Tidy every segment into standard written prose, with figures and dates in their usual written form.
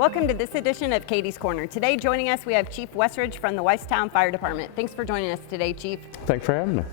Welcome to this edition of Katie's Corner. Today joining us, we have Chief Westrich from the Whitestown Fire Department. Thanks for joining us today, Chief. Thanks for having me.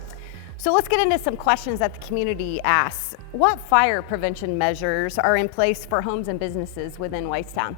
So let's get into some questions that the community asks. What fire prevention measures are in place for homes and businesses within Whitestown?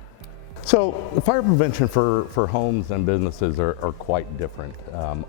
So the fire prevention for homes and businesses are quite different.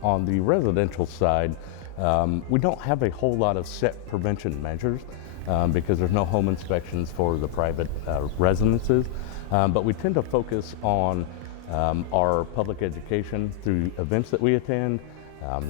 On the residential side, we don't have a whole lot of set prevention measures because there's no home inspections for the private residences. But we tend to focus on our public education through events that we attend,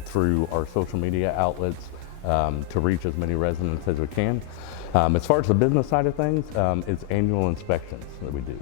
through our social media outlets to reach as many residents as we can. As far as the business side of things, it's annual inspections that we do.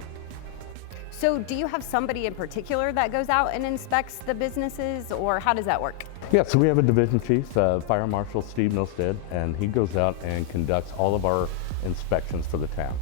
So do you have somebody in particular that goes out and inspects the businesses, or how does that work? Yeah, so we have a division chief, Fire Marshal Steve Milstead, and he goes out and conducts all of our inspections for the town.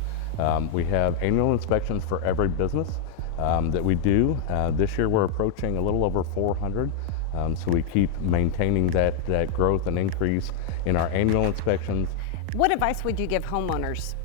We have annual inspections for every business that we do. This year we're approaching a little over 400, so we keep maintaining that growth and increase in our annual inspections. What advice would you give homeowners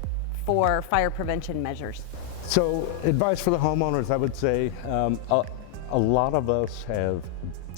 for fire prevention measures? So advice for the homeowners, I would say a lot of us have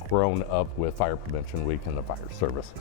grown up with Fire Prevention Week and the fire service.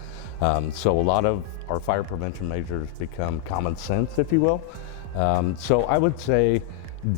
So a lot of our fire prevention measures become common sense, if you will. So I would say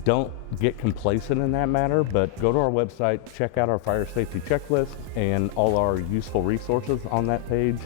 don't get complacent in that matter, but go to our website, check out our fire safety checklist and all our useful resources on that page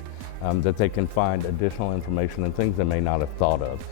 that they can find additional information and things they may not have thought of.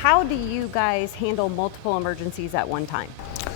How do you guys handle multiple emergencies at one time?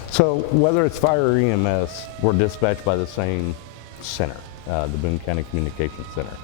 So whether it's fire or EMS, we're dispatched by the same center, the Boone County Communications Center.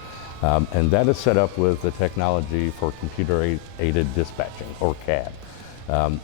And that is set up with the technology for computer-aided dispatching, or CAD.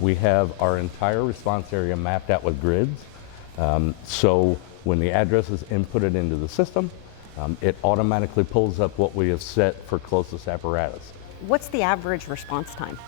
We have our entire response area mapped out with grids. So when the address is inputted into the system, it automatically pulls up what we have set for closest apparatus. What's the average response time?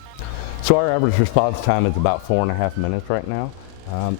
So our average response time is about 4.5 minutes right now.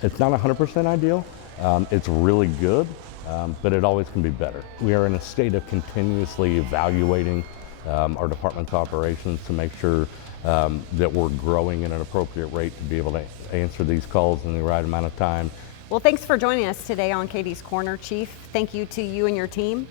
It's not 100% ideal. It's really good, but it always can be better. We are in a state of continuously evaluating our department's operations to make sure that we're growing at an appropriate rate to be able to answer these calls in the right amount of time. Well, thanks for joining us today on Katie's Corner, Chief. Thank you to you and your team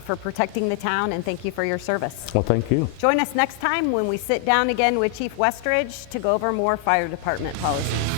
for protecting the town, and thank you for your service. Well, thank you. Join us next time when we sit down again with Chief Westrich to go over more fire department policies.